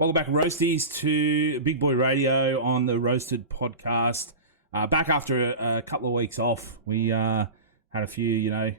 Welcome back, Roasties, to Big Boy Radio on the Roasted podcast. Back after a couple of weeks off. We had a few,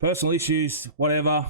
personal issues, whatever.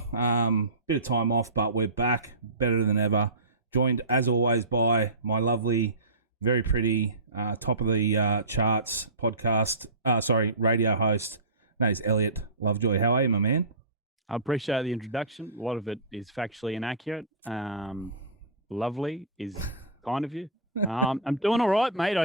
Bit of time off, but we're back, better than ever. Joined, as always, by my lovely, very pretty, top of the charts podcast, radio host. That is Elliott Lovejoy. How are you, my man? I appreciate the introduction. A lot of it is factually inaccurate. Lovely is kind of you. I'm doing all right, mate.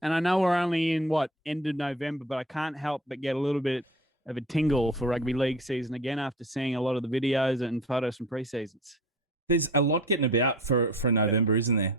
I know we're only in end of November, but I can't help but get a little bit of a tingle for rugby league season again after seeing a lot of the videos and photos from pre-seasons. There's a lot getting about for November, isn't there?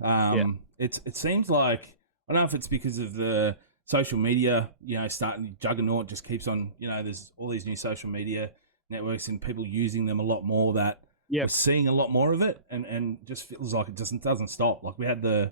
It seems like, I don't know if it's because of the social media, starting juggernaut just keeps on, there's all these new social media networks and people using them a lot more that we're seeing a lot more of it and just feels like it just doesn't stop. Like we had the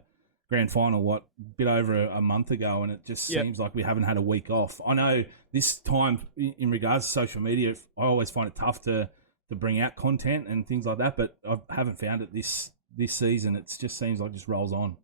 grand final, a bit over a month ago, and it just seems like we haven't had a week off. I know this time in regards to social media, I always find it tough to bring out content and things like that, but I haven't found it this season. It just seems like it just rolls on.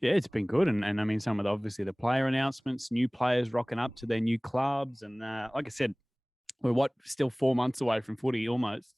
Yeah, it's been good. And I mean, some of obviously the player announcements, new players rocking up to their new clubs. And like I said, we're still 4 months away from footy almost.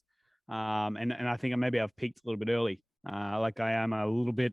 And I think maybe I've peaked a little bit early. Like I am a little bit,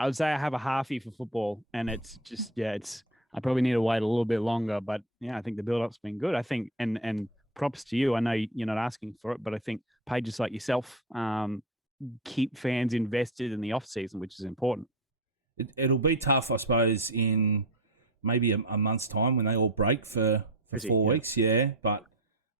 I would say I have a halfie for football, and it's just, I probably need to wait a little bit longer, but I think the build-up's been good. I think, and props to you. I know you're not asking for it, but I think pages like yourself keep fans invested in the off season, which is important. It'll be tough, I suppose, in maybe a month's time when they all break for 4 weeks. But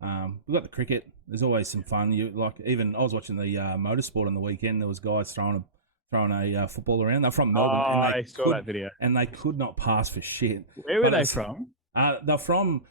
we've got the cricket. There's always some fun. I was watching the motorsport on the weekend. There was guys throwing a football around. They're from Melbourne. I saw that video. And they could not pass for shit. Where were they from? They're from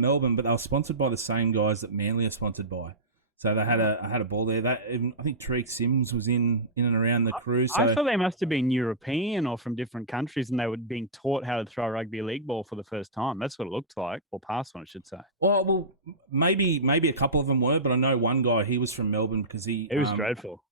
Melbourne, but they were sponsored by the same guys that Manly are sponsored by. So they had a ball there. I think Tariq Sims was in and around the crew. So I thought they must have been European or from different countries, and they were being taught how to throw a rugby league ball for the first time. That's what it looked like, or pass one, I should say. Well, maybe a couple of them were, but I know one guy. He was from Melbourne because he. It was dreadful.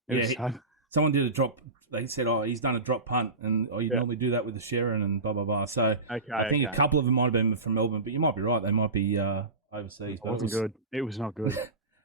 Someone did a drop. They said, he's done a drop punt, and you normally do that with the Sharon and blah blah blah. So I think a couple of them might have been from Melbourne, but you might be right. They might be overseas. It wasn't good. It was not good.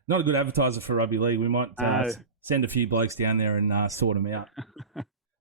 Not a good advertiser for rugby league. We might send a few blokes down there and sort them out.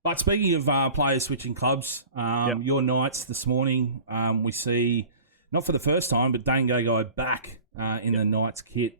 But speaking of players switching clubs, your Knights this morning, we see, not for the first time, but Dane Gagai back in the Knights kit,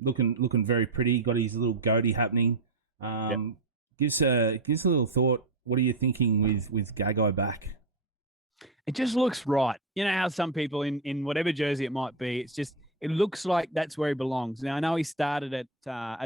looking very pretty. Got his little goatee happening. Gives a little thought. What are you thinking with Gagai back? It just looks right. You know how some people in whatever jersey it might be, it looks like that's where he belongs. Now, I know he started at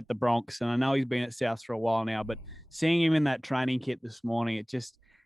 the Bronx, and I know he's been at South for a while now, but seeing him in that training kit this morning,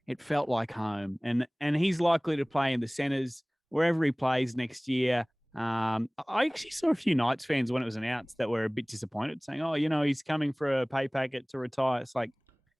it felt like home. And he's likely to play in the centres wherever he plays next year. I actually saw a few Knights fans when it was announced that were a bit disappointed, saying, he's coming for a pay packet to retire. It's like,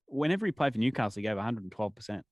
whenever he played for Newcastle, he gave 112%.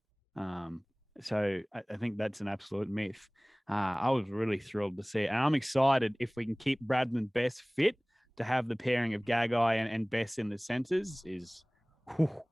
So I think that's an absolute myth. I was really thrilled to see it. And I'm excited if we can keep Bradman and Bess fit to have the pairing of Gagai and Bess in the centres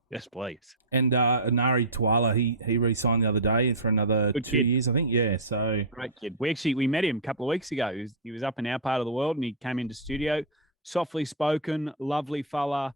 yes, please. And Nari Tuala, he re-signed the other day for another 2 years, I think. Yeah, so great kid. We met him a couple of weeks ago. He was up in our part of the world, and he came into studio. Softly spoken, lovely fella.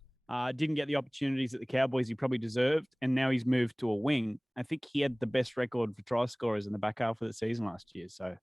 Didn't get the opportunities at the Cowboys he probably deserved, and now he's moved to a wing. I think he had the best record for try scorers in the back half of the season last year. So,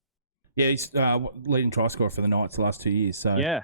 yeah, he's leading try scorer for the Knights the last 2 years. So yeah.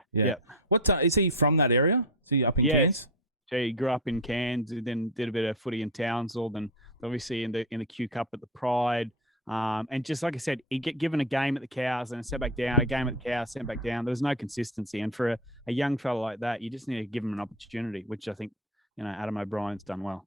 What is he from that area? Is he up in Cairns? So he grew up in Cairns, and then did a bit of footy in Townsville, then obviously in the Q Cup at the Pride. And just like I said, he'd get given a game at the Cows and sent back down, a game at the Cows, sent back down. There was no consistency. And for a young fella like that, you just need to give him an opportunity, which I think, Adam O'Brien's done well.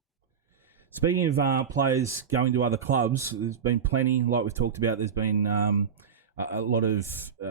Speaking of players going to other clubs, there's been plenty, like we've talked about, there's been a lot of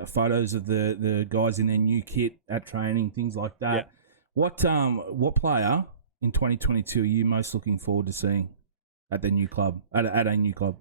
photos of the guys in their new kit at training, things like that. Yeah. What player in 2022 are you most looking forward to seeing at their new club, at a new club?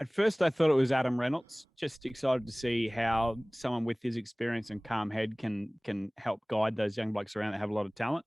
At first, I thought it was Adam Reynolds. Just excited to see how someone with his experience and calm head can help guide those young blokes around that have a lot of talent.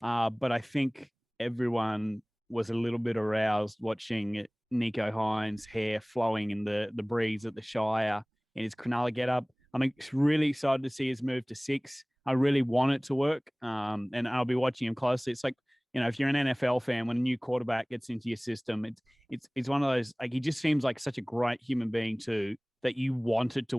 But I think everyone was a little bit aroused watching Nico Hines' hair flowing in the breeze at the Shire in his Cronulla getup. I'm really excited to see his move to 6. I really want it to work, and I'll be watching him closely. It's like, if you're an NFL fan, when a new quarterback gets into your system, it's one of those, like, he just seems like such a great human being too, that you want it to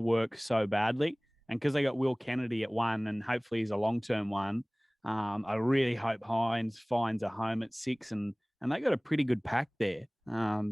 work so badly. And because they got Will Kennedy at 1, and hopefully he's a long-term one, I really hope Hines finds a home at 6, and they got a pretty good pack there.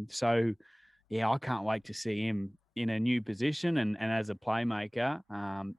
So, yeah, I can't wait to see him in a new position and as a playmaker,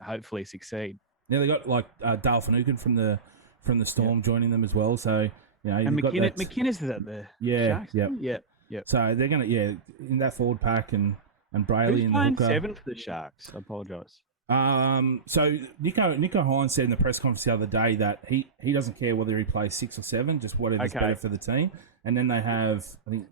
hopefully succeed. Yeah, they got like Dale Finucane from the Storm joining them as well. So and McInnes is at the Sharks. Yeah. So they're gonna in that forward pack and Brayley in the hooker. 7 for the Sharks? I apologise. So Nico Hines said in the press conference the other day that he doesn't care whether he plays 6 or 7, just whatever's better for the team. And then they have, I think,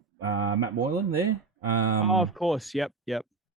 Matt Moylan there. Of course. Yep.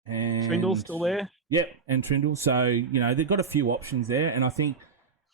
And Trindle's still there. Yep, and Trindle. So they've got a few options there, and I think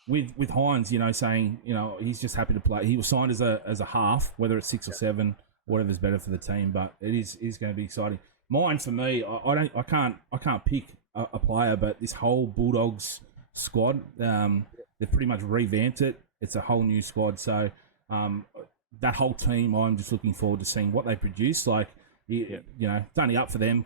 with Hines, saying he's just happy to play. He was signed as a half, whether it's 6 or 7, whatever's better for the team. But it is going to be exciting. Mine for me, I can't pick a player, but this whole Bulldogs squad, they've pretty much revamped it. It's a whole new squad, so that whole team, I'm just looking forward to seeing what they produce. Like, it's only up for them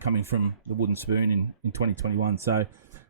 coming from the wooden spoon in 2021. So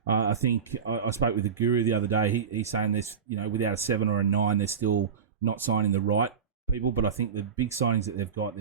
I think I spoke with the Guru the other day. He's saying this, without a 7 or a 9, they're still not signing the right people. But I think the big signings that they've got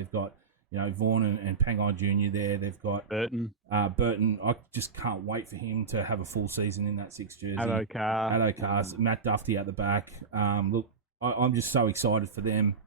Vaughan and Pangai Jr. there. They've got Burton. I just can't wait for him to have a full season in that 6 jersey. Addo-Carr. Matt Duffy at the back. Look, I'm just so excited for them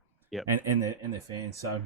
and their fans. So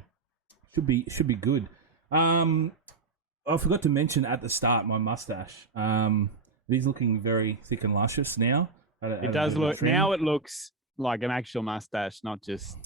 should be good. I forgot to mention at the start my mustache. It is looking very thick and luscious now. It does look. Now it looks like an actual mustache, not just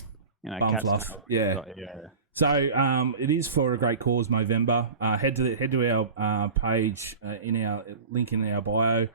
bum fluff. Yeah. So it is for a great cause, Movember. Head to our page in our link in our bio.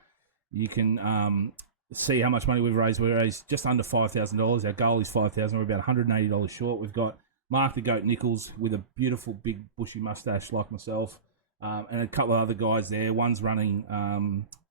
You can see how much money we've raised. We raised just under $5,000. Our goal is $5,000. We're about $180 short. We've got Mark the Goat Nichols with a beautiful big bushy mustache like myself, and a couple of other guys there. One's running,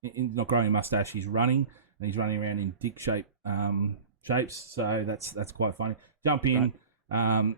not growing a mustache. He's running, and he's running around in dick shapes. So that's quite funny. Jump in. Right.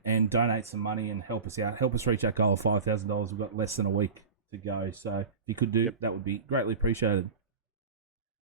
And donate some money and help us out. Help us reach that goal of $5,000. We've got less than a week to go. So if you could do that would be greatly appreciated.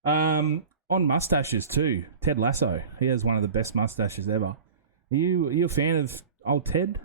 On mustaches too, Ted Lasso. He has one of the best mustaches ever. Are you a fan of old Ted?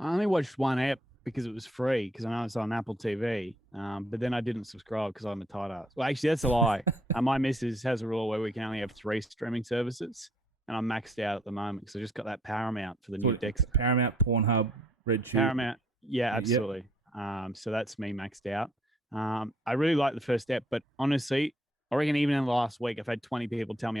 I only watched one app because it was free, because I know it's on Apple TV. But then I didn't subscribe because I'm a tight ass. Well, actually, that's a lie. My missus has a rule where we can only have 3 streaming services. And I'm maxed out at the moment because I just got that Paramount for the new Dexter. Paramount, Pornhub, Red Tube. Paramount, yeah, absolutely. Yep. So that's me maxed out. I really like the first step, but honestly, I reckon even in the last week, I've had 20 people tell me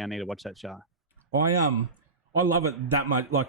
I need to watch that show. I love it that much. Like,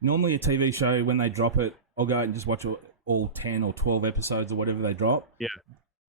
normally a TV show, when they drop it, I'll go out and just watch all 10 or 12 episodes or whatever they drop. Yeah.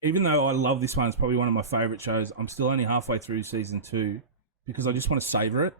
Even though I love this one, it's probably one of my favourite shows, I'm still only halfway through season 2 because I just want to savour it.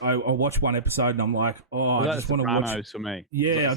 I watch one episode and I'm like, I just want to watch. For me. Yeah,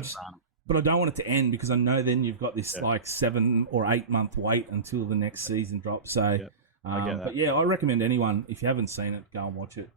but I don't want it to end because I know then you've got this 7 or 8 month wait until the next season drops. So, I get that. But yeah, I recommend anyone, if you haven't seen it, go and watch it.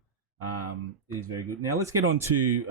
It is very good. Now let's get on to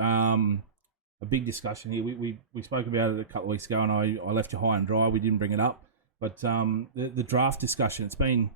a big discussion here. We spoke about it a couple of weeks ago, and I left you high and dry. We didn't bring it up, but the draft discussion. It's been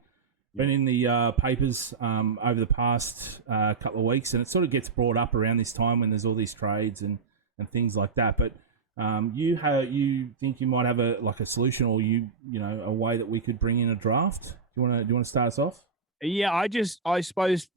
in the papers over the past couple of weeks, and it sort of gets brought up around this time when there's all these trades and things like that. But you think you might have a solution, or a way that we could bring in a draft? Do you want to start us off? Yeah, I suppose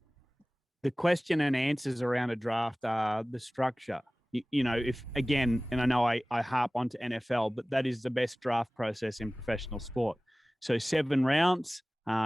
the question and answers around a draft are the structure. If again, and I know I harp onto NFL, but that is the best draft process in professional sport. So 7 rounds.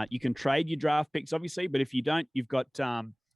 You can trade your draft picks, obviously, but if you don't, you've got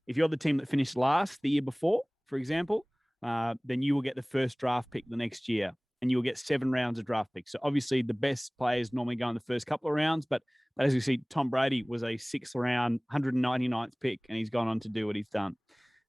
if you're the team that finished last the year before, for example, then you will get the first draft pick the next year, and you will get 7 rounds of draft picks. So obviously, the best players normally go in the first couple of rounds, but as you see, Tom Brady was a 6th round, 199th pick, and he's gone on to do what he's done.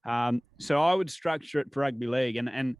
So I would structure it for rugby league, and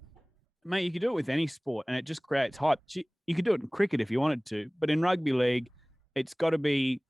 mate, you could do it with any sport, and it just creates hype. You could do it in cricket if you wanted to, but in rugby league, it's got to be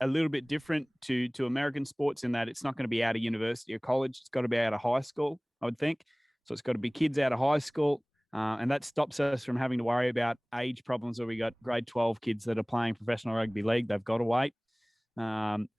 a little bit different to American sports in that it's not going to be out of university or college. It's got to be out of high school, I would think. So it's got to be kids out of high school, and that stops us from having to worry about age problems where we got grade 12 kids that are playing professional rugby league. They've got to wait.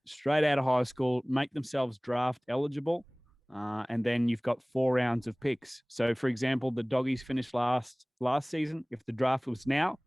Straight out of high school, make themselves draft eligible, and then you've got 4 rounds of picks. So, for example, the Doggies finished last season. If the draft was now,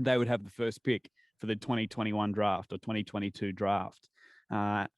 they would have the first pick for the 2021 draft or 2022 draft. 4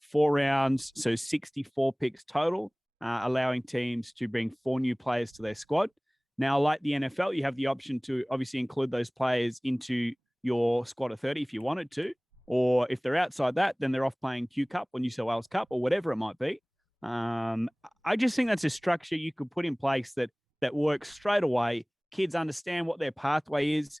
rounds, so 64 picks total, allowing teams to bring 4 new players to their squad. Now, like the NFL, you have the option to obviously include those players into your squad of 30 if you wanted to, or if they're outside that, then they're off playing Q Cup or New South Wales Cup or whatever it might be. I just think that's a structure you could put in place that works straight away. Kids understand what their pathway is.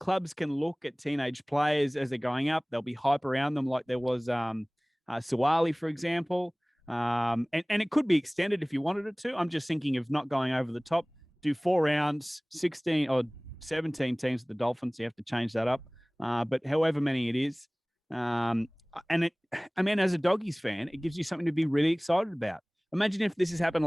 Clubs can look at teenage players as they're going up. There'll be hype around them, like there was Sawali, for example. And it could be extended if you wanted it to. I'm just thinking of not going over the top. Do 4 rounds, 16 or 17 teams with the Dolphins. You have to change that up. But however many it is. And as a Doggies fan, it gives you something to be really excited about. Imagine if this has happened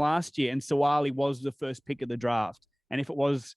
last year and Sawali was the first pick of the draft. And if it was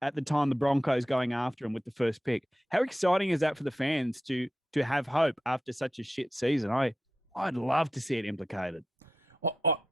at the time the Broncos going after him with the first pick, how exciting is that for the fans to have hope after such a shit season? I'd love to see it implicated.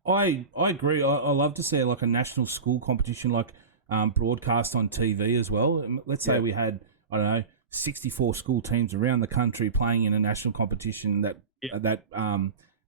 I agree. I love to see like a national school competition, like broadcast on TV as well. Let's say we had, I don't know, 64 school teams around the country playing in a national competition that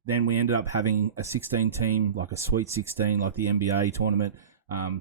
then we ended up having a 16 team, like a Sweet 16, like the NBA tournament,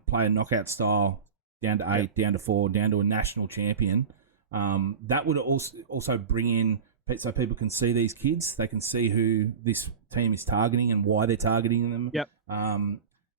play a knockout style, down to 8, down to 4, down to a national champion. That would also bring in, so people can see these kids. They can see who this team is targeting and why they're targeting them. Yep.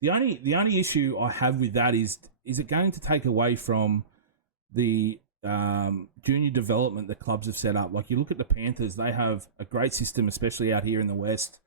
The only issue I have with that is it going to take away from the junior development that clubs have set up? Like you look at the Panthers, they have a great system, especially out here in the West,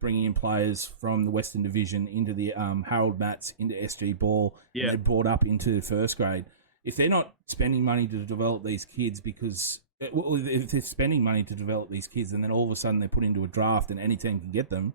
bringing in players from the Western Division into the Harold Matts, into SG Ball, and they're brought up into first grade. If they're not spending money to develop these kids if they're spending money to develop these kids and then all of a sudden they're put into a draft and any team can get them,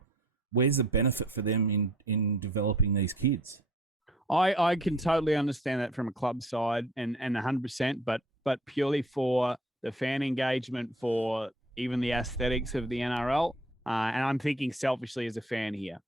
where's the benefit for them in developing these kids? I can totally understand that from a club side and 100%, but purely for the fan engagement, for even the aesthetics of the NRL, and I'm thinking selfishly as a fan here.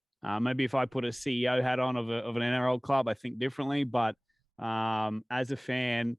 Maybe if I put a CEO hat on of an NRL club, I think differently, but as a fan,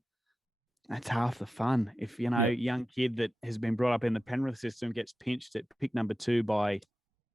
that's half the fun. If, a young kid that has been brought up in the Penrith system gets pinched at pick number 2 by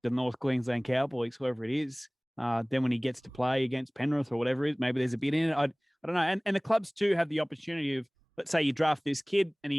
the North Queensland Cowboys, whoever it is, then when he gets to play against Penrith or whatever it is, maybe there's a bit in it. I don't know. And the clubs too have the opportunity of, let's say you draft this kid and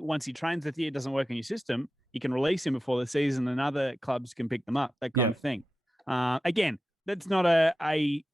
once he trains with you, it doesn't work in your system, you can release him before the season and other clubs can pick them up, that kind of thing. Again, that's not a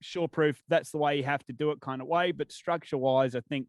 sure proof that's the way you have to do it kind of way, but structure-wise, I think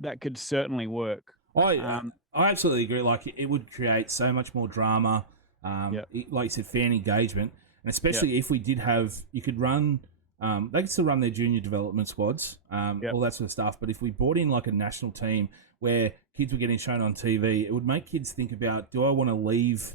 that could certainly work. I absolutely agree. Like it would create so much more drama. Like you said, fan engagement. And especially if we did have, you could run, they could still run their junior development squads, all that sort of stuff. But if we brought in like a national team where kids were getting shown on TV, it would make kids think about, do I want to leave,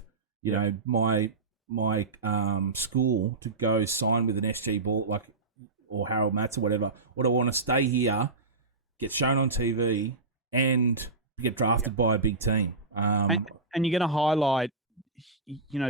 my school to go sign with an SG Ball, or Harold Matts or whatever, or do I want to stay here, get shown on TV, and get drafted by a big team? And you're going to highlight,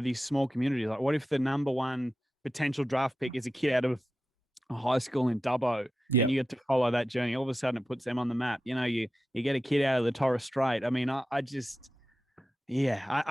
these small communities. Like, what if the number one potential draft pick is a kid out of a high school in Dubbo, and you get to follow that journey? All of a sudden, it puts them on the map. You get a kid out of the Torres Strait. I mean, I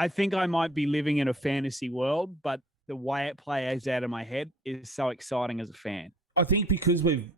think I might be living in a fantasy world, but the way it plays out in my head is so exciting as a fan. I think because we've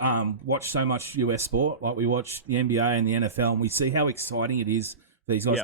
watched so much US sport, like we watch the NBA and the NFL, and we see how exciting it is for these guys.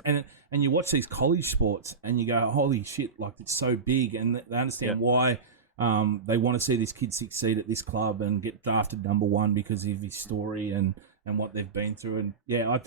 And you watch these college sports and you go, holy shit, like it's so big, and they understand why they want to see this kid succeed at this club and get drafted number 1 because of his story and what they've been through. And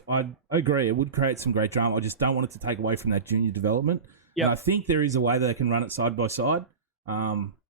I agree, it would create some great drama. I just don't want it to take away from that junior development. And I think there is a way they can run it side by side.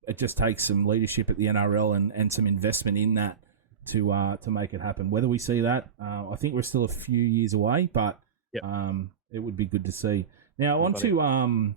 it just takes some leadership at the NRL and some investment in that to make it happen. Whether we see that, I think we're still a few years away, but it would be good to see. Now, on to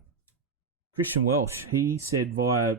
Christian Welch. He said via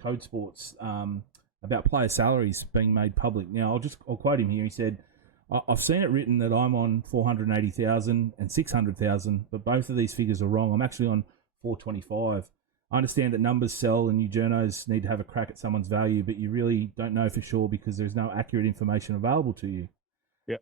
Code Sports about player salaries being made public. Now, I'll quote him here. He said, "I've seen it written that I'm on 480,000 and 600,000, but both of these figures are wrong. I'm actually on 425. I understand that numbers sell and you journos need to have a crack at someone's value, but you really don't know for sure because there's no accurate information available to you.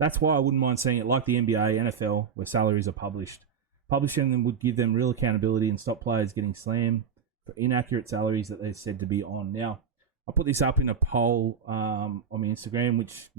That's why I wouldn't mind seeing it like the NBA, NFL, where salaries are published. Publishing them would give them real accountability and stop players getting slammed for inaccurate salaries that they're said to be on." Now, I put this up in a poll on my Instagram, which,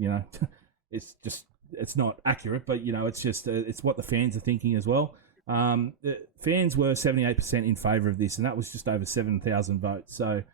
it's not accurate, but, it's just, it's what the fans are thinking as well. The fans were 78% in favour of this, and that was just over 7,000 votes. So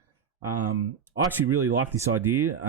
I actually really like this idea.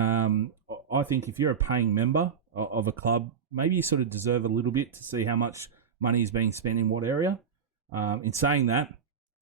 I think if you're a paying member of a club, maybe you sort of deserve a little bit to see how much money is being spent in what area. In saying that,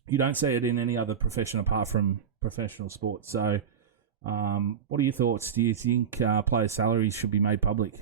you don't see it in any other profession apart from professional sports. So what are your thoughts? Do you think player salaries should be made public?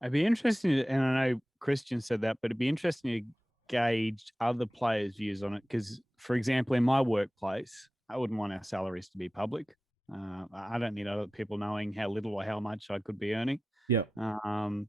It'd be interesting, and I know Christian said that, but it'd be interesting to gauge other players' views on it. Because, for example, in my workplace, I wouldn't want our salaries to be public. I don't need other people knowing how little or how much I could be earning. Yeah. I'm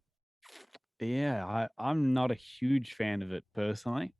not a huge fan of it personally.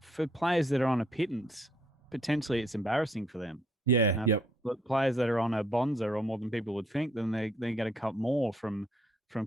For players that are on a pittance, potentially it's embarrassing for them. Yeah. But players that are on a bonza or more than people would think, then they're going to cut more from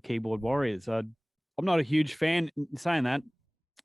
keyboard warriors. I'm not a huge fan. Saying that,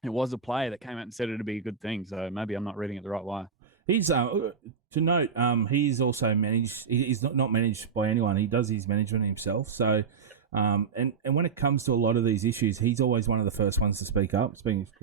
it was a player that came out and said it'd be a good thing. So maybe I'm not reading it the right way. He's to note. He's also managed. He's not managed by anyone. He does his management himself. So, and when it comes to a lot of these issues, he's always one of the first ones to speak up.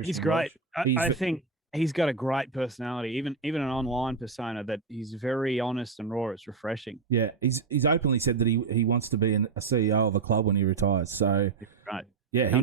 He's great. I think he's got a great personality, even an online persona that he's very honest and raw. It's refreshing. Yeah, he's openly said that he wants to be a CEO of a club when he retires. So, right. Yeah, come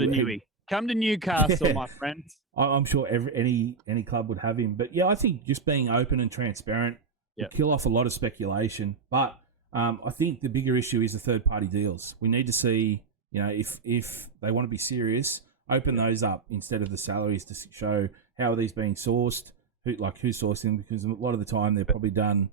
to Newcastle, my friends. I'm sure any club would have him. But yeah, I think just being open and transparent will kill off a lot of speculation. But I think the bigger issue is the third party deals. We need to see, if they want to be serious, open those up instead of the salaries to show how are these being sourced, who's sourcing them, because a lot of the time they're probably done.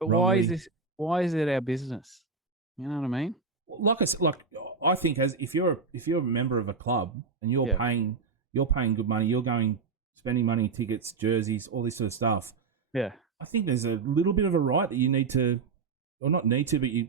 But wrongly. why is it our business? You know what I mean? I think if you're a member of a club and you're paying good money, you're spending money, tickets, jerseys, all this sort of stuff. Yeah. I think there's a little bit of a right that you need to, or not need to, but you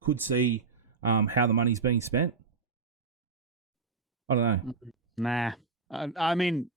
could see how the money's being spent. I don't know. Nah. I mean,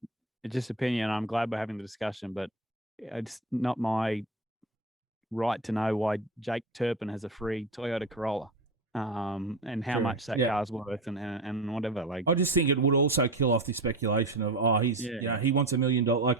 it's just opinion. I'm glad we're having the discussion, but it's not my right to know why Jake Turpin has a free Toyota Corolla. And how much that car's worth and whatever. I just think it would also kill off the speculation of he wants $1 million. Like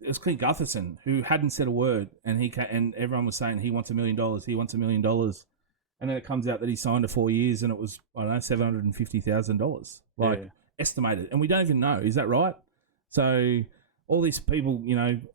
it was Clint Gutherson who hadn't said a word, and and everyone was saying he wants $1 million. He wants $1 million, and then it comes out that he signed for 4 years, and it was $750,000 estimated, and we don't even know. Is that right? So all these people,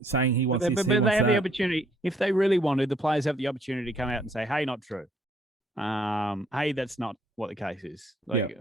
saying he wants this, but they have the opportunity if they really wanted. The players have the opportunity to come out and say, "Hey, not true." Hey, that's not what the case is.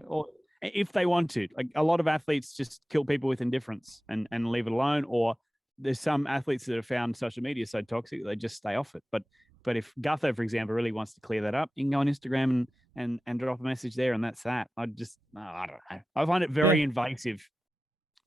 Or if they want to, a lot of athletes just kill people with indifference and leave it alone. Or there's some athletes that have found social media so toxic they just stay off it. But if Gutho, for example, really wants to clear that up, you can go on Instagram and drop a message there, and that's that. I don't know. I find it very invasive.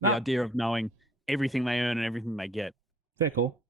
The idea of knowing everything they earn and everything they get. Fair call.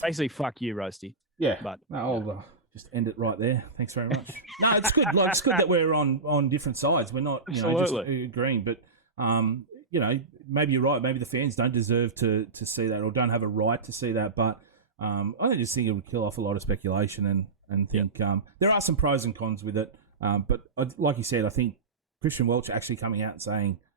Basically, fuck you, Roasty. Yeah, but I'll just end it right there. Thanks very much. No, it's good. It's good that we're on different sides. We're not, just agreeing. But maybe you're right. Maybe the fans don't deserve to see that, or don't have a right to see that. But I just think it would kill off a lot of speculation, and think there are some pros and cons with it. But like you said, I think Christian Welch actually coming out and saying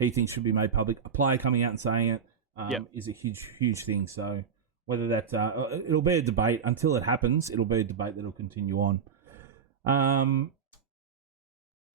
he thinks should be made public. A player coming out and saying it is a huge thing. So. Whether that it'll be a debate until it happens, it'll be a debate that'll continue on.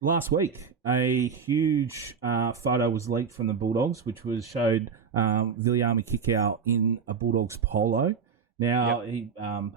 Last week, a huge photo was leaked from the Bulldogs, which showed Viliami Kikau in a Bulldogs polo. Now, he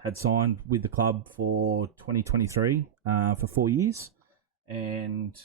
had signed with the club for 2023 for 4 years, and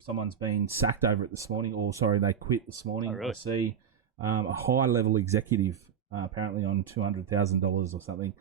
someone's been sacked over it this morning, or sorry, they quit this morning. Oh, really? I see a high-level executive, apparently on $200,000 or something,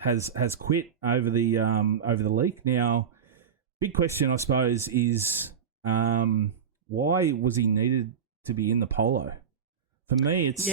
has quit over the leak. Now, big question, I suppose, is why was he needed to be in the polo? For me, it's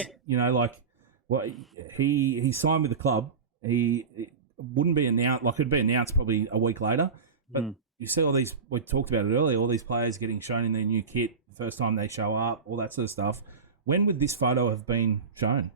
he signed with the club. It wouldn't be announced, like it'd be announced probably a week later. But you see all these, we talked about it earlier, all these players getting shown in their new kit the first time they show up, all that sort of stuff. When would this photo have been shown?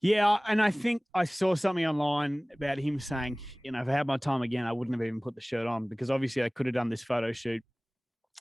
Yeah, and I think I saw something online about him saying, if I had my time again, I wouldn't have even put the shirt on, because obviously I could have done this photo shoot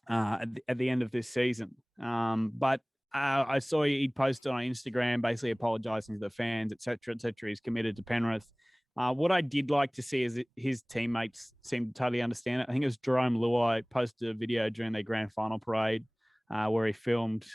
at the end of this season. But I saw he posted on Instagram basically apologising to the fans, et cetera, et cetera. He's committed to Penrith. What I did like to see is that his teammates seemed to totally understand it. I think it was Jerome Luai posted a video during their grand final parade where he filmed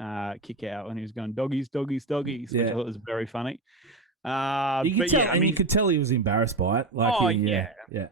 Kikau and he was going doggies, doggies, doggies, which I thought was very funny. You could tell he was embarrassed by it.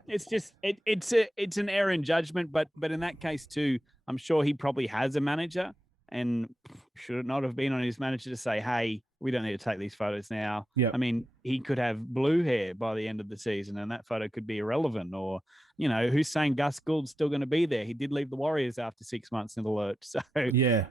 It's just it's an error in judgment, but in that case too, I'm sure he probably has a manager, and should it not have been on his manager to say, hey, we don't need to take these photos now. I mean, he could have blue hair by the end of the season and that photo could be irrelevant, or, who's saying Gus Gould's still going to be there? He did leave the Warriors after 6 months in the lurch. So, it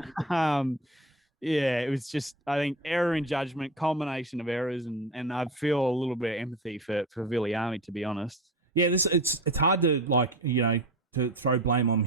was just, I think, error in judgment, culmination of errors, and I feel a little bit of empathy for Viliami, to be honest. Yeah, it's hard to, to throw blame on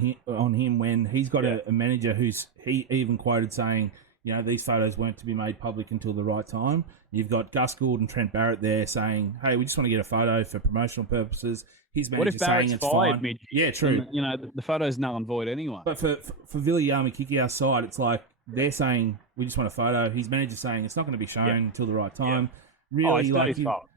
him when he's got a manager he even quoted saying, these photos weren't to be made public until the right time. You've got Gus Gould and Trent Barrett there saying, hey, we just want to get a photo for promotional purposes. His manager's saying it's fine. Midge? Yeah, true. And, the photo's null and void anyway. But for Viliami Kikau's side, it's like they're saying, we just want a photo. His manager's saying it's not going to be shown until the right time. Really, it's not his fault.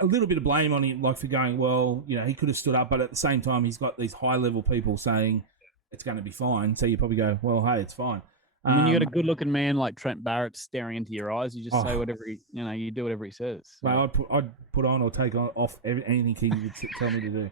A little bit of blame on him, for going, well, he could have stood up, but at the same time, he's got these high-level people saying it's going to be fine. So you probably go, well, hey, it's fine. When you got a good-looking man like Trent Barrett staring into your eyes, you just say whatever you do whatever he says. So. Well, I'd put on or take off anything he would tell me to do.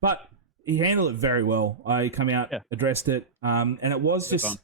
But he handled it very well. I come out, addressed it, and it was just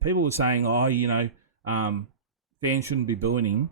people were saying, fans shouldn't be booing him.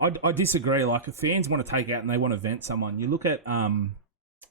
I disagree. If fans want to take out and they want to vent someone, you look at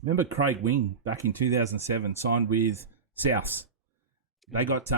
remember Craig Wing back in 2007 signed with Souths. They got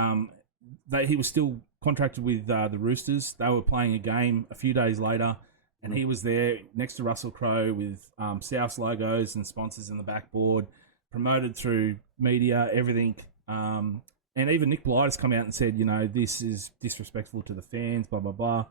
he was still contracted with the Roosters. They were playing a game a few days later, and he was there next to Russell Crowe with Souths logos and sponsors in the backboard, promoted through media, everything. And even Nick Blytte's come out and said, this is disrespectful to the fans, blah blah blah.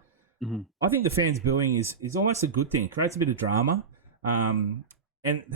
Mm-hmm. I think the fans booing is almost a good thing. It creates a bit of drama. And it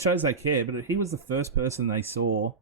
shows they care. But he was the first person they saw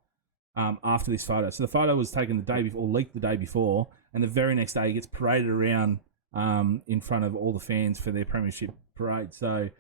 after this photo. So the photo was taken the day before, or leaked the day before, and the very next day he gets paraded around in front of all the fans for their premiership parade. So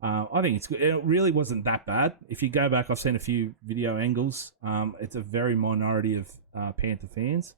I think it's good. It really wasn't that bad. If you go back, I've seen a few video angles. It's a very minority of Panther fans.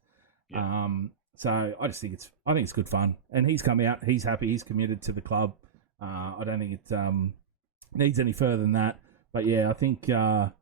Yeah. So I just think it's good fun, and he's come out. He's happy. He's committed to the club. I don't think it needs any further than that. But yeah, I think a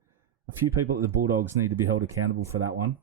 few people at the Bulldogs need to be held accountable for that one.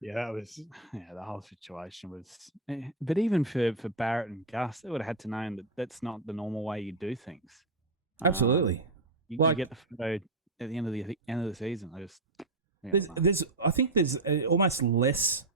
Yeah, that was the whole situation was. But even for Barrett and Gus, they would have had to know that that's not the normal way you do things. Absolutely. You get the photo at the end of the season. I think there's almost less.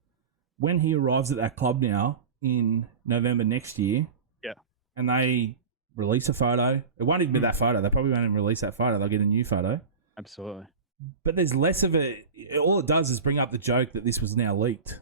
When he arrives at that club now in November next year, and they release a photo, it won't even be that photo. They probably won't even release that photo. They'll get a new photo. Absolutely. But there's less of it. All it does is bring up the joke that this was now leaked.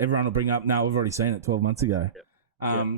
Everyone will bring up, no, we've already seen it 12 months ago.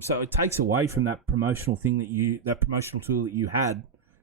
So it takes away from that promotional thing that promotional tool that you had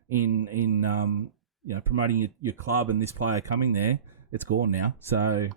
in promoting your club and this player coming there. It's gone now. So.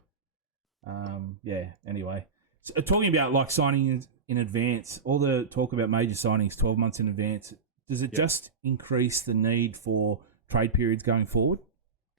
Anyway. So, talking about signing in advance, all the talk about major signings 12 months in advance, does it just increase the need for trade periods going forward?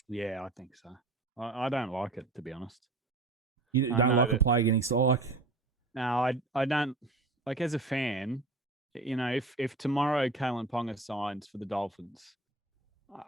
Yeah, I think so. I don't like it, to be honest. You don't like a player getting No, I don't like as a fan. You know, if tomorrow Kalen Ponga signs for the Dolphins,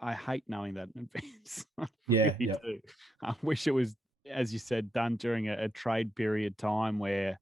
I hate knowing that in advance. I Yeah, really do. I wish it was, as you said, done during a trade period time where,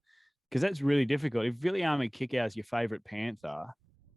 because that's really difficult. If Viliame Kikau's your favorite Panther,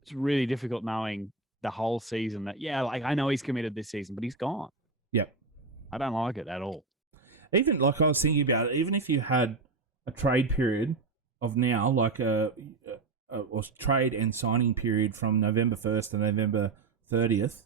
it's really difficult knowing the whole season that, like I know he's committed this season, but he's gone. Yep. I don't like it at all. Even like I was thinking about it, even if you had a trade period of now, like a trade and signing period from November 1st to November 30th,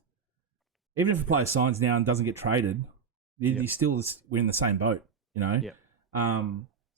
even if a player signs now and doesn't get traded, you still we're in the same boat, you know. Yep.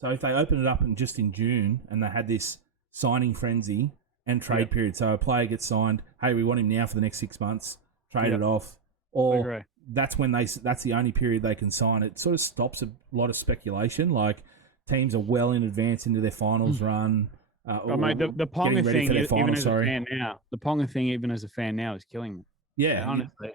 So if they open it up just in June and they had this signing frenzy and trade period, so a player gets signed, hey, we want him now for the next 6 months, trade it off, or that's when that's the only period they can sign. It sort of stops a lot of speculation. Like teams are well in advance into their finals run. Mate, the Ponga thing, even as a fan now, the Ponga thing, even as a fan now, is killing me. Yeah, honestly.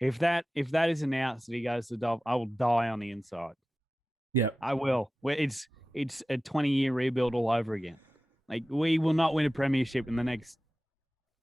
If that is announced that he goes to the Dolphins, I will die on the inside. Yeah, I will. It's a 20-year rebuild all over again. Like we will not win a premiership in the next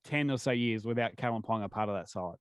10 or so years without Kalen Ponga part of that side.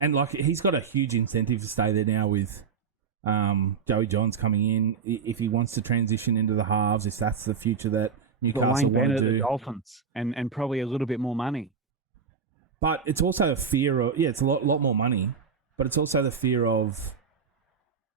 And like he's got a huge incentive to stay there now with Joey Johns coming in. If he wants to transition into the halves, if that's the future that Newcastle want to do, the Dolphins, and probably a little bit more money. But it's also a fear of it's a lot more money, but it's also the fear of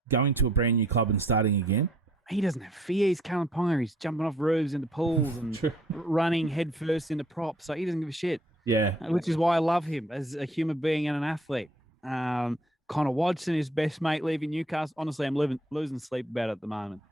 going to a brand new club and starting again. He doesn't have fear. He's Kalen Ponga. He's jumping off roofs into pools and running headfirst into props. So he doesn't give a shit. Yeah. Which is why I love him as a human being and an athlete. Connor Watson, his best mate, leaving Newcastle. Honestly, I'm losing sleep about it at the moment.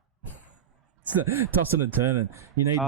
It's tossing and turning. You need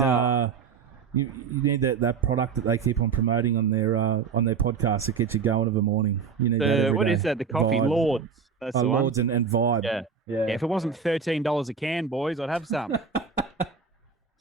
you need that product that they keep on promoting on their podcast to get you going of a morning. You need what is that? The coffee Vibe. Lords. That's the Lords one. and Vibe. Yeah. If it wasn't $13 a can, boys, I'd have some.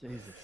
Jesus.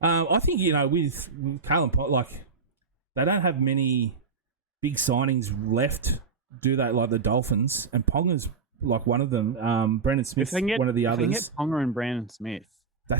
I think with Kalen Ponga, like they don't have many big signings left, do they? Like the Dolphins, and Ponga's like one of them. Brandon Smith's one of the others. If they get Ponga and Brandon Smith,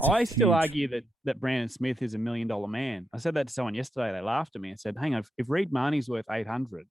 I still argue that Brandon Smith is $1 million man. I said that to someone yesterday. They laughed at me and said, "Hang on, if Reed Marnie's worth 800,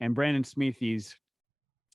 and Brandon Smith is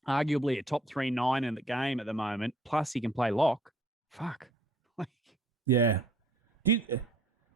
arguably a top 3-9 in the game at the moment, plus he can play lock, fuck." Yeah. Would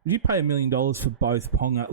you pay $1 million for both Ponga,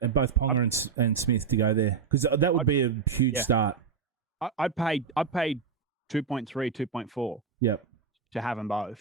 and both Ponga and Smith to go there? Because that would be a huge start. I'd pay 2.3, 2.4. Yep. To have them both.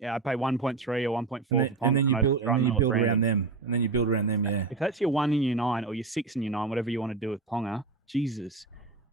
Yeah, I pay 1.3 or 1.4 for Ponga. And then you build around them. Yeah. If that's your 1 in your 9 or your 6 in your 9, whatever you want to do with Ponga, Jesus.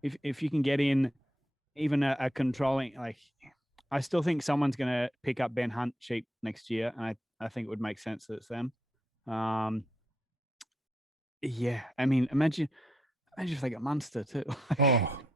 If you can get in even a controlling, I still think someone's going to pick up Ben Hunt cheap next year, and I think it would make sense that it's them. Yeah, I mean, imagine if they got Munster too.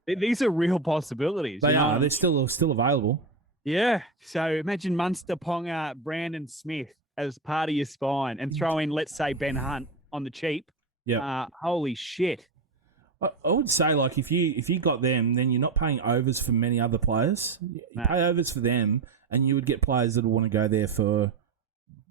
These are real possibilities. They are. They're still available. Yeah. So imagine Munster, Ponga, Brandon Smith as part of your spine, and throw in, let's say, Ben Hunt on the cheap. Yeah. Holy shit. I would say, like, if you got them, then you're not paying overs for many other players. You pay overs for them, and you would get players that will want to go there for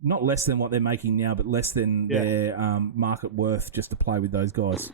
not less than what they're making now, but less than their market worth just to play with those guys.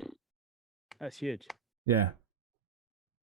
That's huge. Yeah.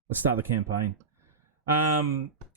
Let's start the campaign.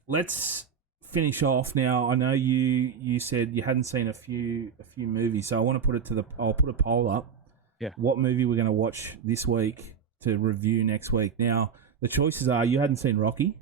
Let's finish off now. I know you said you hadn't seen a few movies, so I want to put it I'll put a poll up. Yeah. What movie we're going to watch this week to review next week. How the choices are: you hadn't seen Rocky. Is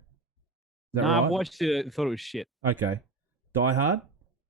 that right? I've watched it. Thought it was shit. Okay. Die Hard.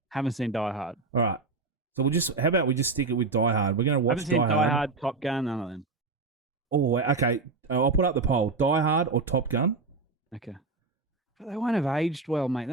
Haven't seen Die Hard. All right. So how about we just stick it with Die Hard? We're going to watch haven't seen Die Hard, Top Gun, none of them. Oh, okay. I'll put up the poll: Die Hard or Top Gun. Okay. But they won't have aged well, mate.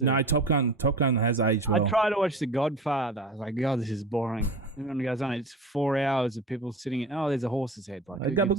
No, Top Gun has aged well. I tried to watch The Godfather. I was like, God, this is boring. Everyone goes on. It's 4 hours of people sitting in. Oh, there's a horse's head. How about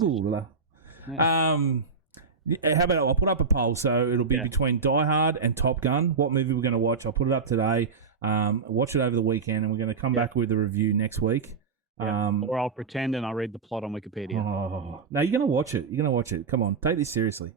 I'll put up a poll, so it'll be between Die Hard and Top Gun. What movie we're going to watch? I'll put it up today. Watch it over the weekend, and we're going to come back with a review next week. Or I'll pretend and I'll read the plot on Wikipedia. Oh, no, you're going to watch it. You're going to watch it. Come on, take this seriously.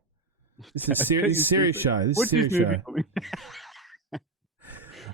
This is a serious show. This is a serious show.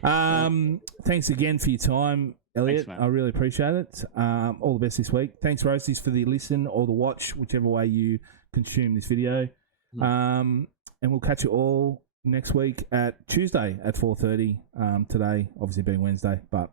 Thanks again for your time, Elliot. Thanks, I really appreciate it. All the best this week. Thanks, Roasties, for the listen or the watch, whichever way you consume this video. And we'll catch you all next week at Tuesday at 4:30. Today, obviously being Wednesday, but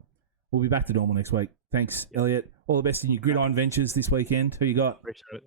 we'll be back to normal next week. Thanks, Elliot. All the best in your gridiron ventures this weekend. Who you got? Appreciate it.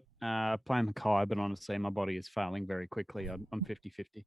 Playing Mackay, but honestly, my body is failing very quickly. I'm 50-50.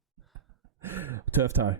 Turf toe.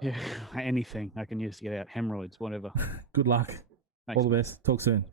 Yeah, anything I can use to get out. Hemorrhoids, whatever. Good luck. Thanks, All the best. Talk soon.